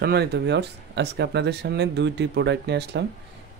সম্মানিত ভিউয়ার্স, আজকে আপনাদের সামনে দুইটি প্রোডাক্ট নিয়ে আসলাম।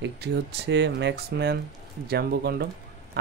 একটি হচ্ছে ম্যাক্সম্যান জাম্বো কন্ডম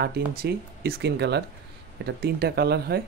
8 ইঞ্চি স্কিন কালার। এটা তিনটা কালার হয়,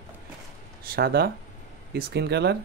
সাদা, স্কিন কালার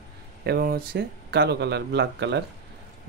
এবং হচ্ছে কালো কালার, ব্ল্যাক কালার।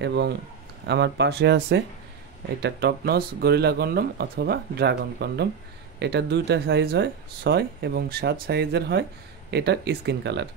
এবং আমার পাশে আছে এটা টপ নচ গরিলা কন্ডম অথবা ড্রাগন কন্ডম। এটা দুইটা সাইজ হয়, 6 এবং 7 সাইজের হয়। এটা স্কিন কালার।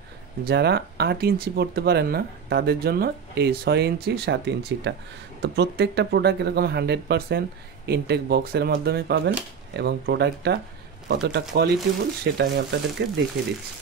যারা 8 ইঞ্চি পড়তে পারেন না তাদের জন্য এই 6 ইঞ্চি 7 ইঞ্চিটা। তো প্রত্যেকটা প্রোডাক্ট এরকম 100% ইনটেক বক্সের মাধ্যমে পাবেন এবং প্রোডাক্টটা কতটা কোয়ালিটিফুল সেটা আমি আপনাদেরকে দেখিয়ে দিচ্ছি।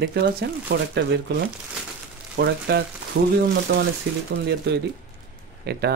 দেখতে পাচ্ছেন প্রোডাক্টটা বের করলাম। প্রোডাক্টটা খুবই উন্নত মানের সিলিকন দিয়ে তৈরি। এটা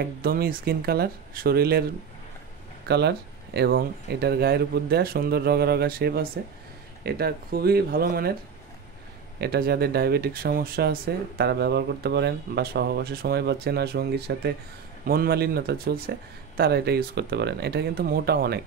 একদমই স্কিন কালার, শরীরের কালার এবং এটার গায়ের উপর দেওয়া সুন্দর রগা রগা শেপ আছে। এটা খুবই ভালো মানের। এটা যাদের ডায়াবেটিক সমস্যা আছে তারা ব্যবহার করতে পারেন, বা সহবাসে সময় পাচ্ছে না, সঙ্গীর সাথে মন মালিন্যতা চলছে, তারা এটা ইউজ করতে পারেন। এটা কিন্তু মোটা অনেক,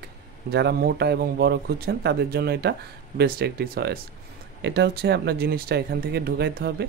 যারা মোটা এবং বড় খুঁজছেন তাদের জন্য এটা বেস্ট একটি চয়েস। এটা হচ্ছে আপনার জিনিসটা এখান থেকে ঢুকাইতে হবে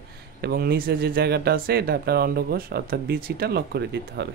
এবং নিচে যে জায়গাটা আছে এটা আপনার অন্ডকোষ অর্থাৎ বিচিটা লক করে দিতে হবে।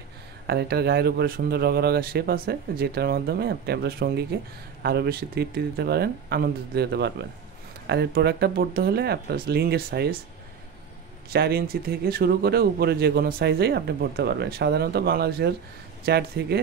আর এটার গায়ের উপরে সুন্দর রগা রগা শেপ আছে, যেটার মাধ্যমে আপনি আপনার সঙ্গীকে আরও বেশি তৃপ্তি দিতে পারেন, আনন্দ দিতে পারবেন। আর এই প্রোডাক্টটা পড়তে হলে আপনার লিঙ্গের সাইজ 4 ইঞ্চি থেকে শুরু করে উপরে যে কোনো সাইজেই আপনি পড়তে পারবেন। সাধারণত বাংলাদেশের 4 থেকে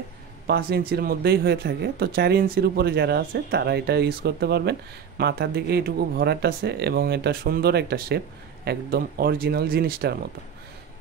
5 ইঞ্চির মধ্যেই হয়ে থাকে। তো 4 ইঞ্চির উপরে যারা আছে তারা এটা ইউজ করতে পারবেন। মাথার দিকে এইটুকু ভরাট আছে এবং এটা সুন্দর একটা শেপ, একদম অরিজিনাল জিনিসটার মতো।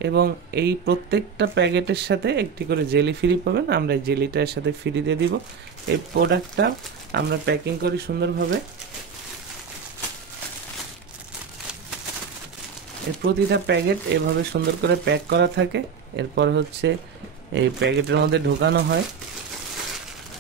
এবং এই প্রত্যেকটা প্যাকেটের সাথে একটি করে জেলি ফ্রি পাবেন। আমরা এই জেলিটা এর সাথে ফ্রি দিয়ে দিব। এই প্রোডাক্টটা আমরা প্যাকিং করি সুন্দরভাবে। এর প্রতিটা প্যাকেট এভাবে সুন্দর করে প্যাক করা থাকে। এরপর হচ্ছে এই প্যাকেটের মধ্যে ঢোকানো হয়,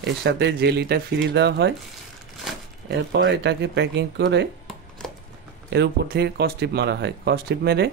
এর সাথে জেলিটা ফ্রি দেওয়া হয়। এরপর এটাকে প্যাকিং করে এর উপর থেকে কস্টিপ মারা হয়। কস্টিপ মেরে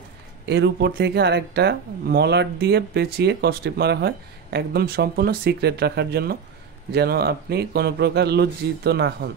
এর উপর থেকে আরেকটা মলার দিয়ে পেঁচিয়ে কস্টিপ মারা হয়, একদম সম্পূর্ণ সিক্রেট রাখার জন্য, যেন আপনি কোনো প্রকার লজ্জিত না হন।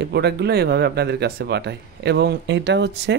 এই প্রোডাক্টগুলো এভাবে আপনাদের কাছে পাঠাই। এবং এটা হচ্ছে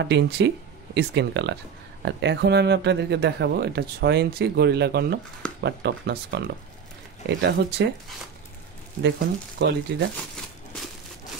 8 ইঞ্চি স্কিন কালার। আর এখন আমি আপনাদেরকে দেখাবো এটা 6 ইঞ্চি গরিলা কন্ডম বা টপ নচ কন্ডম। এটা হচ্ছে দেখুন কোয়ালিটিটা,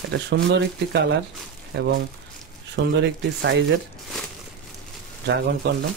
এটা সুন্দর একটি কালার এবং সুন্দর একটি সাইজের ড্রাগন কন্ডম।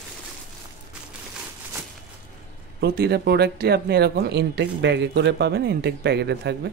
প্রতিটা প্রোডাক্টই আপনি এরকম ইনটেক ব্যাগে করে পাবেন, ইনটেক প্যাকেটে থাকবে।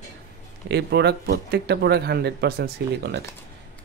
এই প্রত্যেকটা প্রোডাক্ট 100% সিলিকনের।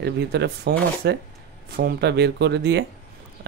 এর ভিতরে ফোম আছে, ফোমটা বের করে দিয়ে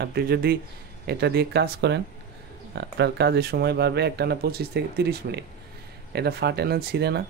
আপনি যদি এটা দিয়ে কাজ করেন আপনার কাজের সময় বাড়বে একটানা 25 থেকে 30 মিনিট। এটা ফাটে না, ছিঁড়ে না,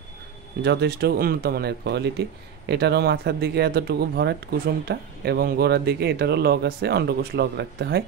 যথেষ্ট উন্নত মানের কোয়ালিটি। এটারও মাথার দিকে এতটুকু ভরাট কুসুমটা এবং গোড়ার দিকে এটারও লক আছে, অন্ডকোষ লক রাখতে হয়।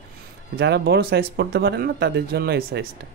যারা বড় সাইজ পড়তে পারেন না তাদের জন্য এই সাইজটা।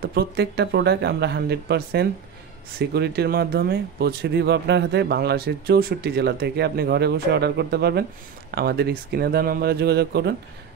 তো প্রত্যেকটা প্রোডাক্ট আমরা 100% সিকিউরিটির মাধ্যমে পৌঁছে দিব আপনার হাতে। বাংলাদেশের 64 জেলা থেকে আপনি ঘরে বসে অর্ডার করতে পারবেন। আমাদের স্ক্রিনে দেওয়া নম্বরে যোগাযোগ করুন।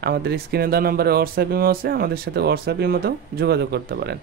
আমাদের স্ক্রিনে দেওয়া নম্বরে হোয়াটসঅ্যাপ ইমো আছে, আমাদের সাথে হোয়াটসঅ্যাপ ইমোতেও যোগাযোগ করতে পারেন।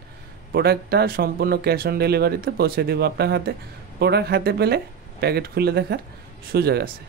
প্রোডাক্টটা সম্পূর্ণ ক্যাশ অন ডেলিভারিতে পৌঁছে দিব আপনার হাতে। প্রোডাক্ট হাতে পেলে প্যাকেট খুলে দেখার সুযোগ আছে।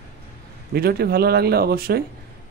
ভিডিওটি ভালো লাগলে অবশ্যই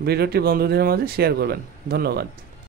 ভিডিওটি বন্ধুদের মাঝে শেয়ার করবেন। ধন্যবাদ।